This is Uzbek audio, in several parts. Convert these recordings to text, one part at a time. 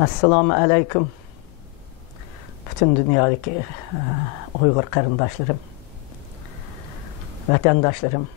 Assalamu alaikum. Bütün dünyadaki Uygur karındaşlarım, vatandaşlarım,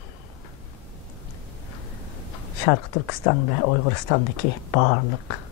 Şarkı Türkistan ve Uyguristan'daki bağırlık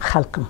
halkım.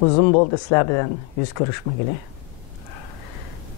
Uzun boldu sizler bilen yüz görüşmegili.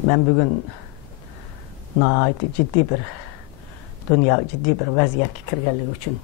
Ben bugün ciddi bir vaziyetke kirgenligi üçün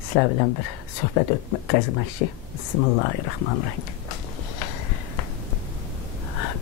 sizler bilen bir sohbet ötkazmakçı. Bismillahirrahmanirrahim.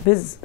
Biz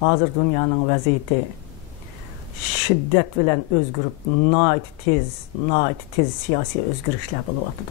hazır dünyanın vaziyeti şiddet bilen özgürüp tez siyasi özgürüşler buluvatıdı.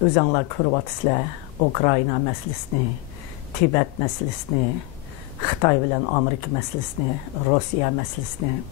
Özanlar körüvatıslar Ukrayna meselesini, Tibet meselesini, Xitay bilen Amerika meselesini, Rusya meselesini,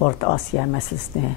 Orta Asya meselesini,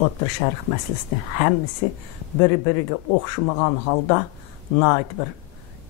Orta Şərq meselesini hemisi bir-biriga oxşamagan halda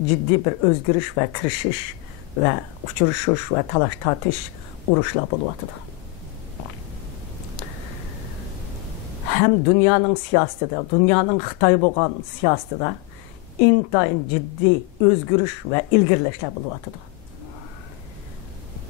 ciddi bir özgürüş ve kirişiş ve uçuruşuş ve talaş tartış uruşlar buluvatıdı. Hem dünyanın siyaseti, dünyanın Xitay boğan siyaseti de intayın ciddi özgürüş ve ilgirleşler buluvatıdı.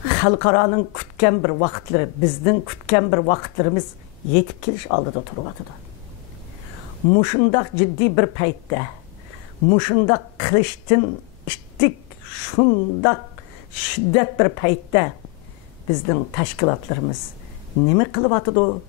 Xalqaranın kütken bir vaxtları, bizden kütken bir vaxtlarımız yetip keliş aldıda turuvatıdı. Muşundak ciddi bir paytda, muşundak kılıçtın iştik şundak şiddet bir paytda bizden teşkilatlarımız nemi kılıvatıdı?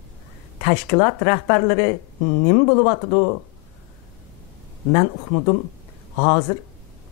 Teşkilat rəhbərləri nemi buluvatıdı? Ben oxumudum, hazır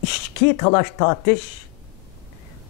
işki talaş tatış,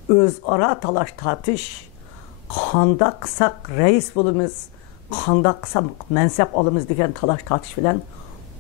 özara talaş tatış, qanda qısaq reis bulumuz, qanda qısaq mənsəb alımız degen talaş tatış bilen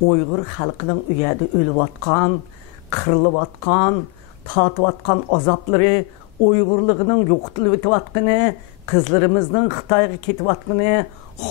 Uygur xalqının üyədə ölüvatqan, qırılıvatqan, tatıvatqan azapları, Uygurluğunun yoxtulup etivatqını, kızlarımızın Xitayga ketivatqını,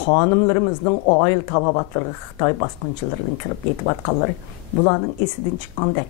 hanımlarımızın aile tababatları Xitay baskınçılarının kirip yetivatqanları bulanın esinden çıqqandek.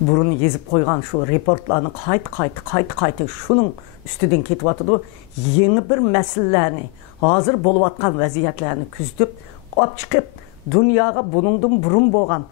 Burun yezip koygan şu reportlarını qayt şunun üstüden ketivatıdı. Yeni bir meselelerini, hazır boluvatqan vaziyetlerini küzdüp, ap çıkıp dünyaya bunundan burun boğan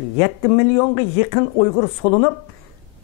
7 milyonga yakın Uygur solunup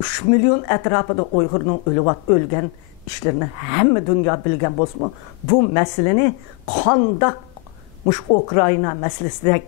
3 milyon etrafında Uygur'un ölgen işlerini hem dünya bilgen bozma. Bu meseleni kandak Ukrayna meselesi dek,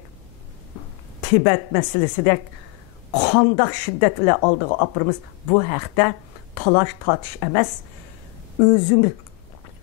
Tibet meselesi dek, kandak şiddet ile aldığı apırımız bu haqda talaş tartış emez.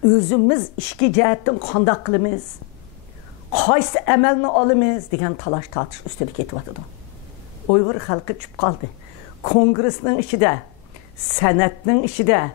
Özümüz işki cihetten kandak kılımız, qaysı emelini alımız degen talaş tartış üstelik etivatıdı. Uygur halkı çıp kaldı. Kongresinin içinde, senetinin içinde,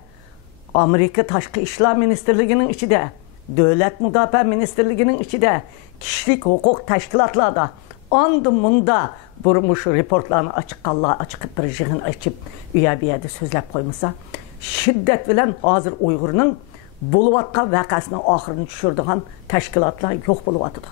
Amerika Taşkı İşler Ministerliğinin içinde, Devlet Müdafaa Ministerliğinin içinde, kişilik hukuk teşkilatlarda, andımında burmuş reportlarını açık bir jığın açıp üye bir yerde sözlep koymasa, şiddet bilen hazır Uygur'un buluvatqa vakasının ahırını düşürdüğün teşkilatlar yok buluvatıdı.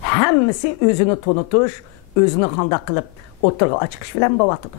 Hemisi özünü tonutuş, özünü kandak kılıp oturga açıkış bilen bavatıdı.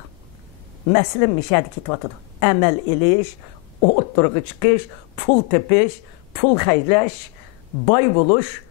Mesele mişədi ketivatıdı. Əməl eliş, oturga çıkış, pul tepiş, pul xeyləş, bay buluş,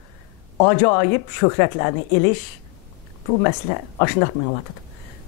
acayip şöhrətlərini eliş. Bu mesele aşındaq mınavatıdı.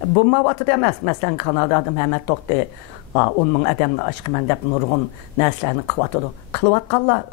Bu mavatıdı emas. Məsələn, Kanada'da Məhəmməd Toxtay, onun ədəmini aşkı məndəb nurğun nəslərini qıvatıdı. Qılıvatqanlar,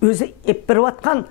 özü eppirivatqan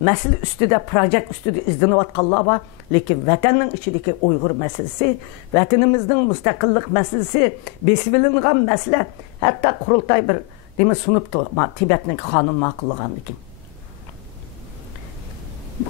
mesele üstüde, projet üstüde izlenivatqanlar var. Lakin vatanın içindeki Uygur meselesi, vatanımızın müstakillik meselesi, besibilingan mesele, hatta kurultay bir demi sunuptu, Tibet'nin kanun makıllığan dikim.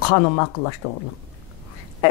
Kanun makıllaştı oğlum.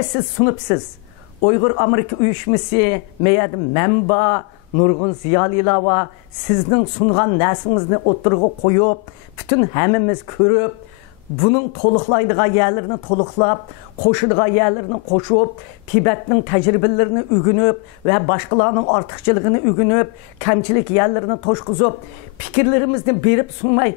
Siz sunupsiz, Uygur Amerika uyuşması, meyadım menba, nurgun ziyalıyla var, sizin sungan nesinizni oturgu koyup, bütün hemimiz körüp, bunun toluqlaydığı yerlerini toluqlap, koşuduğu yerlerini koşup, Tibet'nin tecrübelerini ügünüp ve başkalarının artıqçılığını ügünüp, kemçilik yerlerini toşkuzup, fikirlerimizden berip sunmay,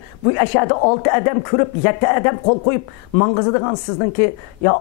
bu aşağıda 6 adam körüp, 7 adam kol koyup, mangızıdığın sizinki ya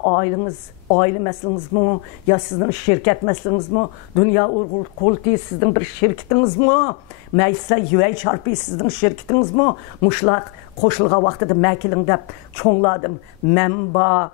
aile meseleniz mi, ya sizin şirket meseleniz mi, Dünya Uygur Kulti sizin bir şirketiniz mi, meclise yüvey çarpı sizin şirketiniz mi, muşlaq, koşulğa vaxtıda məkilində çoğladım, mənba,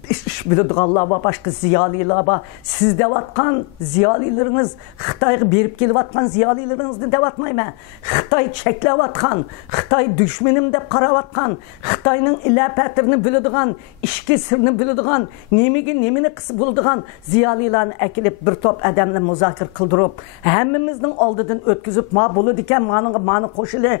iş biladiganlar var, başka ziyaliler var. Siz devatkan ziyalileriniz, Xitayga berip kelyapatkan ziyalilerinizni devatmayman. Xitay çeklevatkan, Xitay düşmenim dep qaravatkan, Xitayning ilapatini biladigan, ishki sirni biladigan, nemini qisib bo'ladigan ziyalilarni akilib bir top adamni muzokara qildirib, hammamizning oldidan o'tkazib, "Ma bo'ladi ekan, mani qo'shili,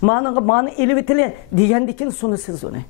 mani elivitili" degandikin sunisiz uni.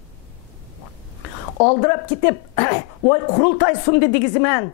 Aldırıp gidip, "Voy qurultay sundu digiziman,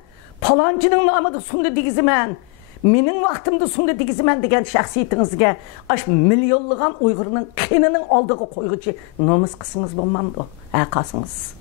palonchining nomida sundu digiziman, mening vaqtimda sundu digiziman" degan shaxsiyatingizga ash millionlagan Uyg'urning qinining oldiga qo'yg'ichi nomus qismingiz bo'lmamdi, aqasınız.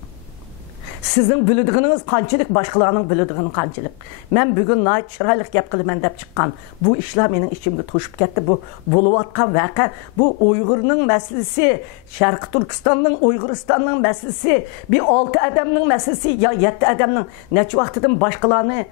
Sizning biladigingiz qanchalik, boshqalarning biladigini qanchalik. Men bugun nayt chiroyli gap qilaman deb chiqqan. Bu ishlar mening ichimga to'shib ketdi. Bu bo'layotgan voqea, bu Uyg'urning masalasi, Sharq Turkistonning, Uyg'uristonning masalasi, bir 6 odamning masalasi yo 7 odamning necha vaqtidan boshqalarni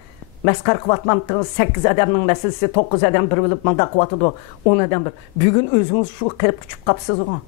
masxar qilyapmamdingiz. 8 odamning masalasi, 9 odam bir bilib manda qilyapti, 10 odam bir. Bugun o'zingiz shu qilib kuchib qapsiz-ku.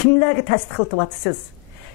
Kimlarga tasdiqlatyapsiz?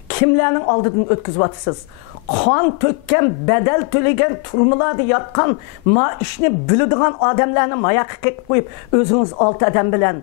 Kimlarning oldidan o'tkazyapsiz? Qon to'kkan, badal to'lagan, turmalarda yotgan, ma ishni biladigan odamlarni mayoqqa qilib qo'yib, o'zingiz 6 odam bilan,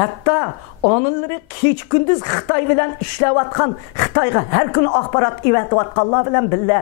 hatto onalari kech kunduz Xitoy bilan ishlayotgan, Xitoyga har kuni axborot evatayotganlar bilan billa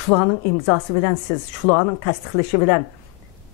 shularning imzosi bilan siz, shularning tasdiqlashi bilan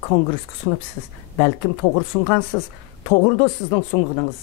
kongressga sunibsiz. Balkim to'g'ri sungansiz, to'g'ridir sizning sunganingiz.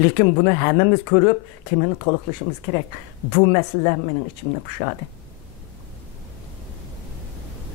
Lekin bunu hammamiz ko'rib, kimini to'liqlashimiz kerak. Bu masalalar mening ichimda pushadi.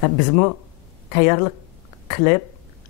Bizmi tayyorlik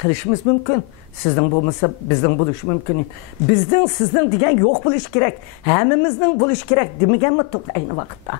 qilishimiz mumkin. Sizning bo'lmasa, bizning bo'lishi mumkin. Bizning, sizning degan yo'q bo'lishi kerak. Hammamizning bo'lishi kerak demaganmi to'g'ri ayni vaqtda.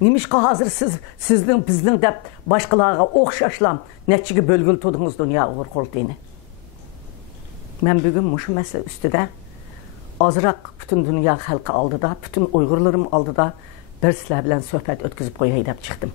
Nimishqa hozir sizning, bizning deb boshqalarga o'xshashlam nechiga bo'lgil to'dingiz dunyo o'rqoltini. Men bugun mushu masala ustida azraq bütün dünya xalqi oldida, bütün Uyg'urlarim oldida bir sizlar bilan suhbat o'tkazib qo'yay deb chiqdim.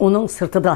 Uning sirtida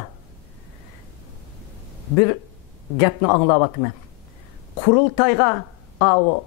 bir gapni anglayapman. Qurultayga o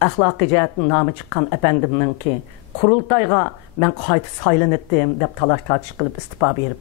axloqiy jihatdan nomi chiqqan apandimninki Qurultayga men qayta saylanetdim deb talash tartish qilib istifa berib,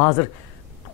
hozir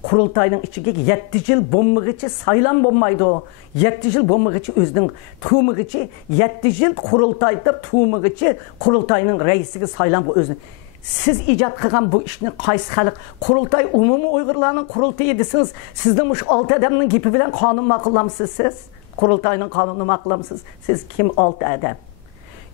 Qurultayning ichiga 7 yil bo'lmag'icha saylan bo'lmaydi. 7 yil bo'lmag'icha o'zining tu'mig'icha 7 yil Qurultayda tu'mig'icha Qurultayning raisiga saylan bu o'zini. Siz ijod qilgan bu ishni qaysi xalq Qurultay umumiy Uyg'urlarning qurultayi desiniz, sizning mush 6 odamning gapi bilan qonun ma'qullamsiz siz? Qurultayning qonunini ma'qullamsiz? Siz kim 6 odam?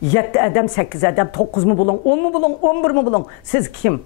7 odam, 8 odam, 9 mi bo'lin, 10 mi bo'lin, 11 mi bo'lin? Siz kim?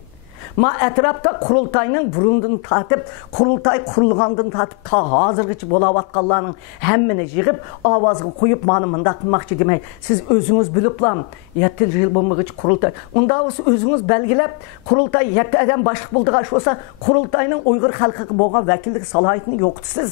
Ma etrafta Qurultayning burundan tatib, Qurultay qurilgandan tatib ta hozirgacha bo'layotganlarning hammani yig'ib, ovozga qo'yib, "Mani mundaq qilmoqchi" demay, siz o'zingiz biliblam, 7 yil bo'lmag'icha Qurultay. Unda o'zingiz belgilab, Qurultay 7 odam boshliq bo'ldigan shu bo'lsa, Qurultayning Uyg'ur xalqiga bo'lgan vakillik salohiyatini yo'qotisiz.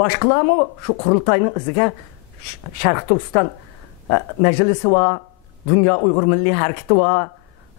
Boshqalarmi shu Qurultayning iziga Sharq Turkiston majlisi va Dunyo Uyg'ur Milliy harakati va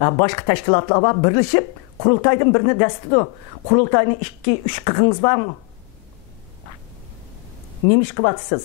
başqa tashkilotlar var, birlashib Qurultaydan birini dastidi. Qurultayning 2-3 qig'ingiz bormi? Nima ish qilyapsiz?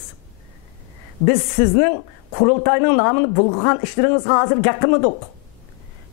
Biz sizning Qurultayning nomini bulg'agan ishlaringizga hozir gapirmadik.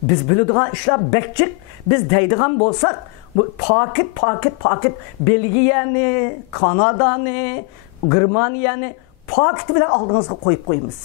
Biz biladigan ishlar bekchiq, biz deydigan bo'lsak, bu paket Belgiyani, Kanadani, Germaniyani paket bilan oldingizga qo'yib qo'yamiz.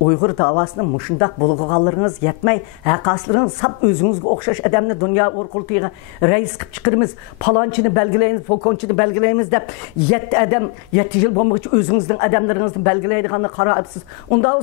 Uyg'ur davasının muşundaq bulğuğallarınız yetmey, haqaslarınız sap özünüzge o'xshash adamni dünya o'rqultiga reis qilib chiqirimiz, palonchini belgilaymiz, polkonchini belgilaymiz deb 7 adam 7 yil bo'lmoqchi o'zingizning adamlaringizni belgilaydiganini qarayapsiz. Unda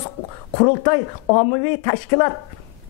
Qurultay ommaviy tashkilot.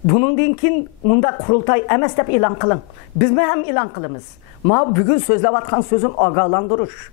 Bundan keyin unda Qurultay emas deb e'lon qiling. Biz ham e'lon qilamiz. Ma bugun so'zlayotgan so'zim ogohlantirish.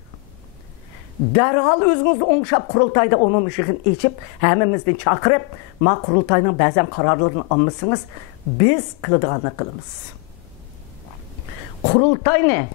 Derhal özünüzü o'ngshab Qurultayda umum işiğini içip, hammamizni chaqirib, ma Qurultayning ba'zan qarorlarini olmasangiz, biz qiladiganini qilamiz. Qurultayni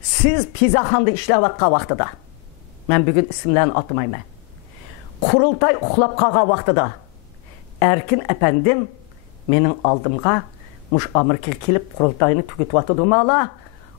siz pizaxonda ishlayotgan vaqtida, men bugun ismlarni atmayman. Qurultay uxlab qolgan vaqtida Erkin apandim mening oldimga mush Amerikaga kelib Qurultayni tugatyotdi mala.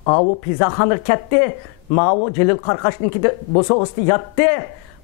Avu Pizaxanır ketdi, Mao Celil Qarqashninkide Bosoğusti yatdı,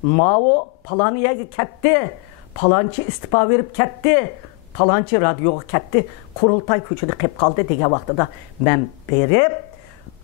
Mao Palaniyaga ketdi, Palanchi istifa verib ketdi, Palanchi radioga ketdi, Qurultay ko'chada qolib qoldi degan vaqtida men berib,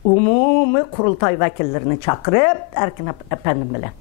umumiy qurultay vakillerini chaqirib, Erkin efendim bilan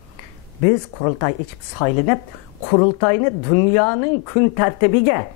biz qurultay içib saylanib, qurultayni dunyoning kun tartibiga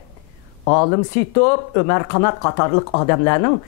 Alim Sitob, Ömer Kanat qatarlıq adamlarning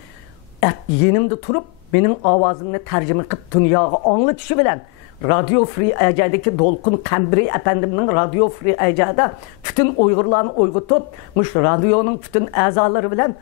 yenimde turib, mening ovozimni tarjima qilib dunyoga anglatishi bilan Radio Free Ajadagi Dolqun Qambiri efendimning Radio Free Ajada bütün Uyg'urlarni uyg'otib, mush radioning bütün a'zolari bilan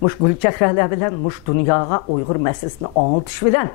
mush gulchehralar bilan mush dunyoga Uyg'ur masalasini anglatish bilan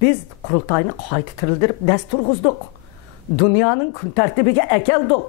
biz qurultayni qayta tirildirib dastur tuzdik. Dunyoning kun tartibiga akeldik.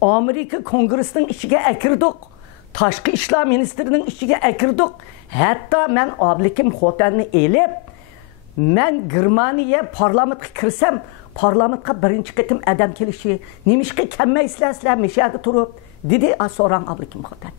Amerika Kongresining ichiga akirdik. Tashqi ishlar ministrining ichiga akirdik. Hatto men oblikim xotanni elib, men Germaniya parlamentga kirsam, parlamentga birinchi qitim adam kelishi, nimishqa kammaysizlar mishadi turib, dedi so'rang oblikim xotan.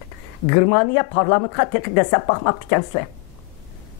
Germaniya parlamentga teqib dasab baxmabdi ekansizlar.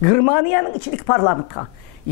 Germaniyaning ichidagi parlamentga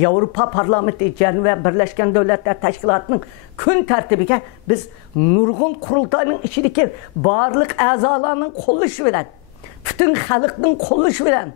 Avrupa Parlamenti Janubiy Birlashgan Davlatlar Tashkilotining kun tartibiga biz nurg'un qurultayning ichidagi barliq a'zolarning qo'llashi bilan, bütün xalqning qo'llashi bilan,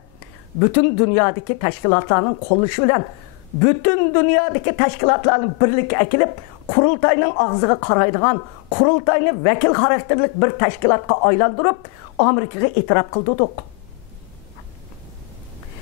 bütün dunyodagi tashkilotlarning qo'llashi bilan, bütün dunyodagi tashkilotlarning birlikka akilib, qurultayning og'ziga qaraydigan, qurultayni vakil xarakterlik bir tashkilotga aylantirib, Amerikaga e'tirof qildik.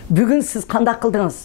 Bugun siz qanday qildingiz?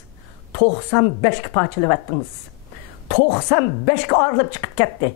95 ga parçalab attınız. 95 ga ayrılıp çıkıp ketdi.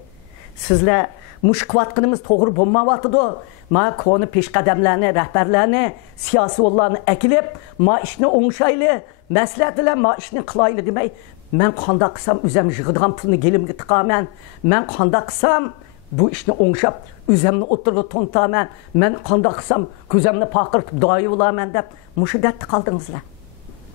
Sizler muşqvatqınımız to'g'ri bo'lmayapti. Ma koni peshqadamlarni, rahbarlarni, siyosiy yo'llarni akilib, ma ishni o'ngshayli, maslahat bilan ma ishni qilayli demay, men qanday qilsam o'zim yig'adigan pulni gelimga tiqaman. Men qanday qilsam bu ishni o'ngshab, o'zimni o'tirga to'ntaman. Men qanday qilsam ko'zimni paqirtib doyi bo'laman deb mushidatda qoldingizlar.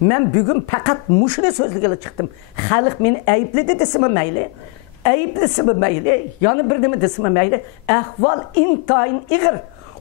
Men bugün fakat muşunu sözlüğüyle çıktım. Xalq meni ayıpledi desimi mayli, ayıplisimi mayli, yani birdimi desimi mayli, ahval intayin ig'ir.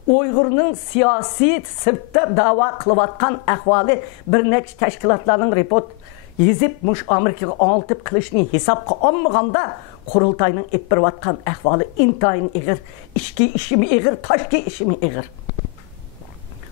Uyg'urning siyosiy sirtda da'vo qilayotgan ahvoli bir necha tashkilotlarning report yezib mush Amerikaga oltib qilishni hisobga olmaganda qurultayning epirayotgan ahvoli intayin ig'ir, ichki ishimi ig'ir, tashqi ishimi ig'ir.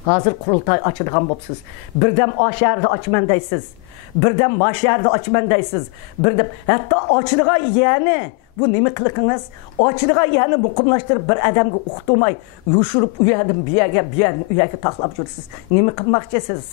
Hazır qurultay açadigan bo'psiz. Birdam Osharda ochman deysiz. Birdam Mashharda ochman deysiz. Birdam hatto ochadigan yani bu nima qiliqingiz? Ochadigan yani muqimlashtirib bir odamga o'qitilmay, yushirib uyadim biyaga taqlab yursiz. Nima qilmoqchisiz?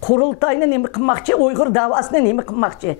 Qurultayni nima qilmoqchi? Uyg'ur davosini nima qilmoqchi?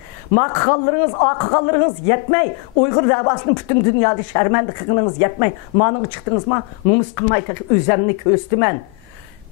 Aqaqalaringiz yetmay, Uyg'ur davosini butun dunyoda sharmanda qilganingiz yetmay, ma'noga chiqdingizmi? Nomus qilmay o'zimni ko'stiman.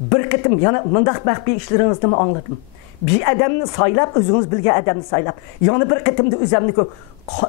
Bir qitim yana mındaq maxfiy ishlaringizni angladim. Bir adamni saylab, o'zingiz bilgan adamni saylab, yana bir qitimda o'zimni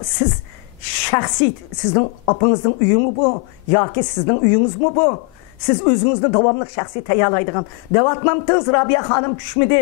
siz shaxsiy sizning opangizning uyimi bu yoki sizning uyingizmi bu? Siz o'zingizni davomli shaxsiy tayyorlaydigan davatmamsiz Robiya xonim tushmidi.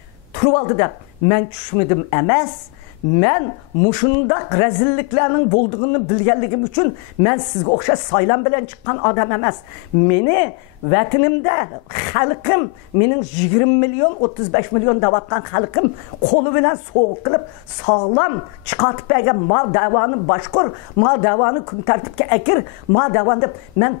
Turib oldi deb, men tushmadim emas. Men mushundaq rezilliklarning bo'ldig'ini bilganligim uchun men sizga o'xshash saylan bilan chiqqan odam emas. Meni vatanimda xalqim, mening 20 milyon, 35 milyon davatgan xalqim qo'li bilan so'q qilib, sog'lom chiqartib bergan mal davoni boshqur, mal davoni kun tartibga akir, mal davon deb men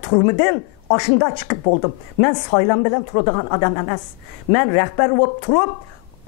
turmidan oshunda chiqib bo'ldim. Men saylan bilan turadigan odam emas. Men rahbar bo'lib turib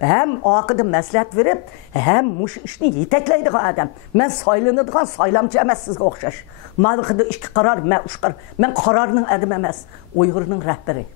hem aqida maslahat verib, hem mush ishni yetaklaydigan odam. Men saylanadigan saylamchi emas sizga o'xshash. Malqida ikki qaror, men uch qaror. Men qarorning adami emas, Uyg'urning rahbari.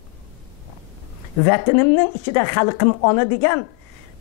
Vatanimning ichida xalqim ona degan,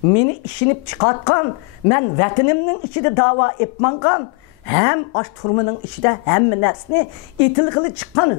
meni ishinib chiqatgan, men vatanimning ichida da'vo etmangan, hem aş turmunun içinde hem narsani etilgili çıkan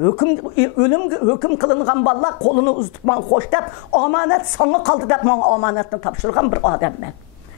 ölümge hüküm kılıngan balla kolunu uzatman hoş dep amanet sana kaldı dep bana amanetini tapşırgan bir adam ben.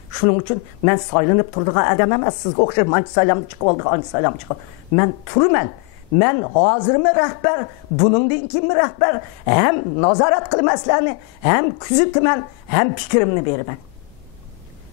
Şunun için ben saylanıp turduğun adam emas. Sizge okşar mançı saylamda çıkıp aldık, ançı saylamda çıkıp. Ben turmen. Men hazır mı rehber, bunun din kim mi rehber? Hem nazaret kılmaslarını, hem küzütmen, hem fikrimini verimen.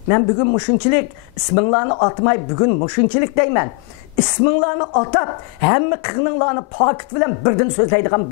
Ben bugün muşunçilik isminlarını atmay bugün muşunçilik deymen. İsminlarını atab hem kığınlarını pakit bilen birden sözleydiğim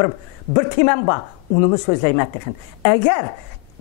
bir temem var. Onu sözleymettikin. Eğer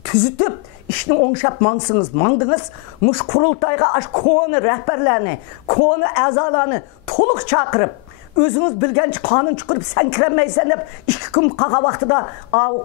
tüzütüp işini oңşap mandınız, muş kurultayga aş konu rehberlerini, konu azalarını toluk çakırıp, özünüz bilgenç kanun çıkırıp sen kiremeysen hep 2 gün kağa vaxtıda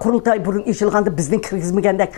kurultay burun işilgandı bizden kirgizmegендek.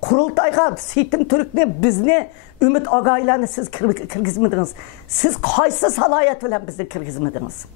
Kurultayga Seytim Türk'ni bizni Ümit Agaylarını siz kirgizmediniz. Siz kaysı salayet bilen bizni kirgizmediniz.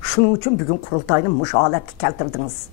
Şunun için bugün kurultayını muş aletki keltirdiniz.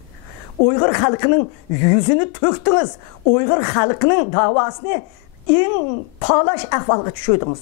Uygur halkının yüzünü töktünüz. Uygur halkının davasını en palaş ahvalga düşürdünüz.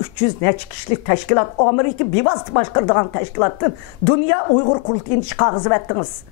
300 neçə kişilik teşkilat, Amerika bivastı başkırdığın teşkilattın. Dünya Uygur kurultayını çıkargızıp ettiniz.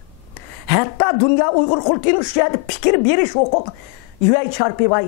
Hatta Dünya Uygur kurultayını şu yerde fikir beriş hukuk, yüvey çarpı var,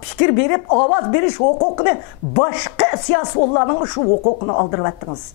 fikir berip, avaz beriş hukukunu başka siyasi olanın şu hukukunu aldırıp ettiniz.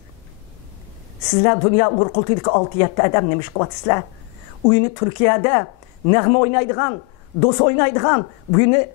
Sizler Dünya Uygur kurultayındaki 6-7 adam demiş kıvatisler. Oyunu Türkiye'de nəğme oynaydıgan, dos oynaydıgan, bugünü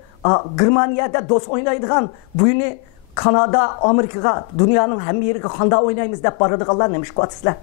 Germaniyada dos oynaydıgan, bugünü Kanada, Amerika'ga, dünyanın hem yeri kanda oynayımız da baradıqallar demiş kuatisler.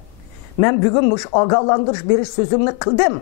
Ben bugün muş ağalandırış beriş sözümünü kıldım.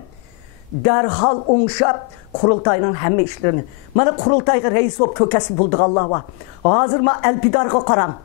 Derhal oңşap kurultayının hem işlerini. Bana kurultayga reis olup kökesi bulduk Allah var. Hazır mı elpidarga karam.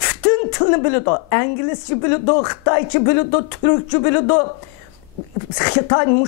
Bütün tilini biliyordu. İngilizce biliyordu, Xitayçı biliyordu, Türkçe biliyordu. Xitay,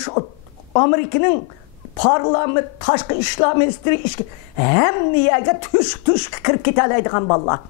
Amerika'nın parlament, taşkı işler ministri, hem niyege tüşk kırıp gitaleydiğen ballar.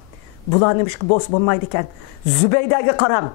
Bular demiş ki boz bulmaydıken. Zübeyde'ye karam.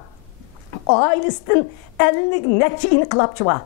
Ailesinin 50 neçe inkılapçı var.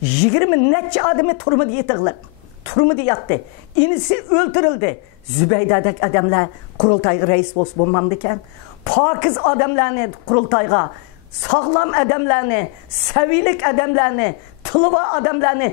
20 neçe adamı turmu diye tıklık. Turmu diye yattı. İnisi öldürüldü. Zübeyde'deki adamlar kurultayga reis boz bulmamdıken. Pakiz adamlarını kurultayga, sağlam adamlarını, sevilik adamlarını, tılıva adamlarını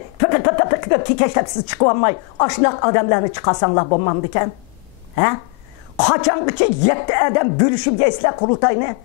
kikeşlepsiz çıkıvanmay, aşnak adamlarını çıkasanlar bulmamdıken. Kaçankıçı 7 adam bölüşüp geçsler kurultayını.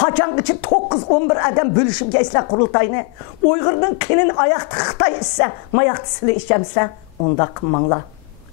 Kaçankıçı 9-11 adam bölüşüp geçsler kurultayını. Uygur'un kinin ayakta Xitay ise, mayakta sile işemsler. Onda kımmanlar.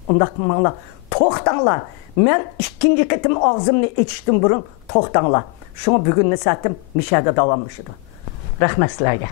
Onda kımmanlar. Toxtanlar. Ben ikinci ketim ağzımını içtim burun. Toxtanlar. Şunu bugün ne saatim mişada davammışıdı. Rahmet sizlerge.